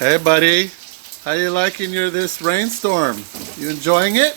Hey, buddy. How you liking this rainstorm? You enjoying it?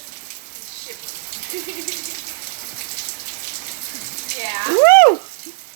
Yeah. Woo!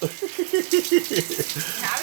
I'm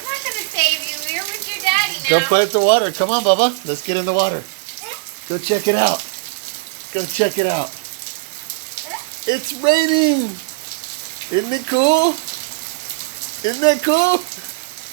not gonna save you. You're with your daddy now. Go play with the water. Come on, Bubba. Let's get in the water. Go check it out. Go check it out. It's raining. Isn't it cool? Isn't that cool?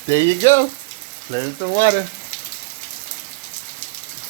There you go. Play with the water.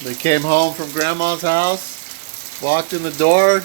They came home from Grandma's house, walked in the door.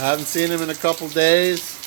I haven't seen him in a couple days.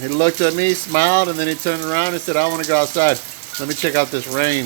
He looked at me, smiled, and then he turned around and said, I want to go outside. Let me check out this rain.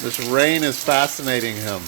This rain is fascinating him.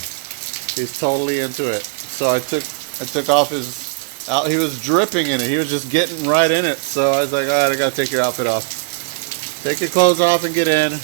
He's totally into it. So I took off his out. He was dripping in it. He was just getting right in it. So I was like, all right, I got to take your outfit off. Take your clothes off and get in.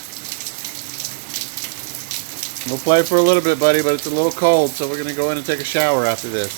We'll play for a little bit, buddy, but it's a little cold, so we're going to go in and take a shower after this.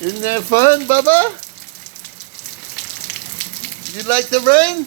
Isn't that fun, Bubba? You like the rain?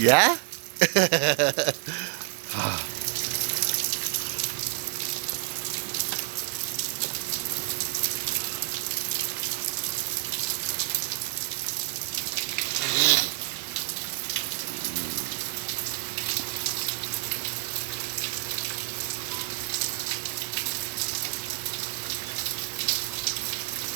Yeah?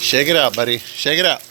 Shake it out, buddy. Shake it out.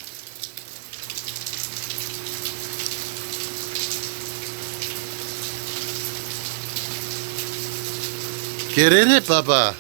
Get in it, Bubba.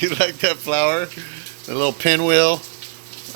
You like that flower? The little pinwheel?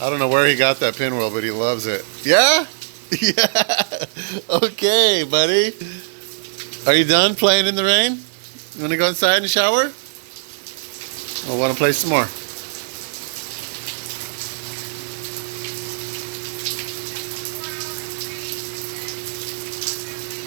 I don't know where he got that pinwheel, but he loves it. Yeah? Yeah. Okay, buddy. Are you done playing in the rain? You want to go inside and shower? Or want to play some more?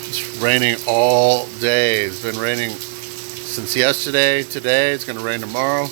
It's raining all day. It's been raining since yesterday, today. It's going to rain tomorrow.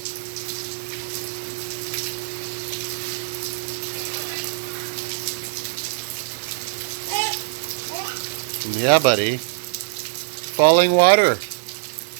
Yeah, buddy. Falling water.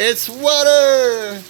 It's water.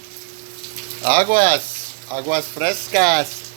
Aguas frescas.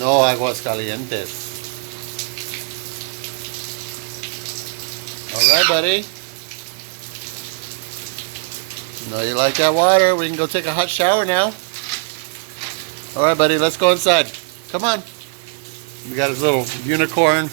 No aguas calientes. All right, buddy. No, you like that water? We can go take a hot shower now. All right, buddy. Let's go inside. Come on. We got his little unicorn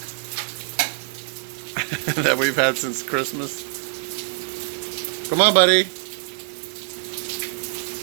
that we've had since Christmas. Come on, buddy.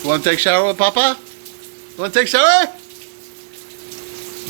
You want to take a shower with Papa? You want to take a shower?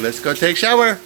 Let's go take a shower.